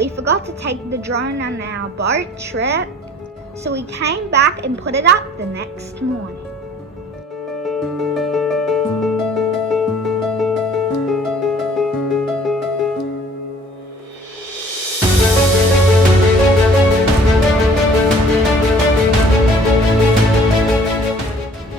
we forgot to take the drone on our boat trip, so we came back and put it up the next morning.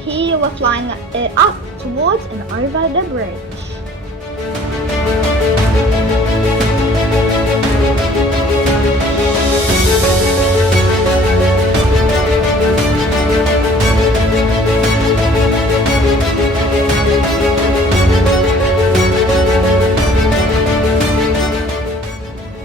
Here we're flying it up towards and over the bridge.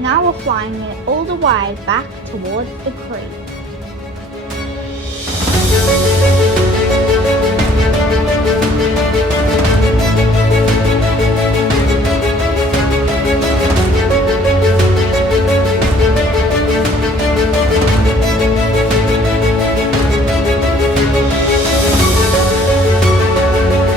Now we're flying it all the way back towards the creek.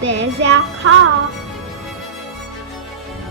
There's our car.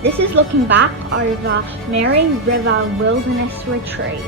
This is looking back over Mary River Wilderness Retreat.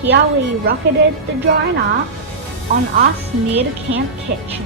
Here we rocketed the drone up on us near the camp kitchen.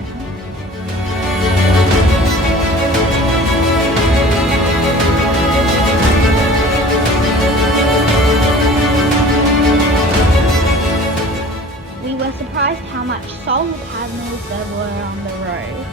We were surprised how much solar panels there were on the road,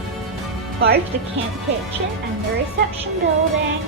both the camp kitchen and the reception building.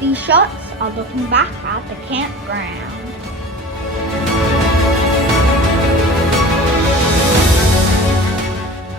These shots are looking back at the campground.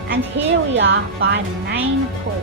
And here we are by the main pool.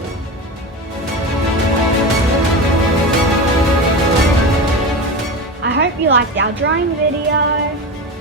I hope you liked our drone video.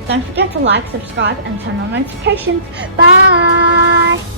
Don't forget to like, subscribe and turn on notifications. Bye!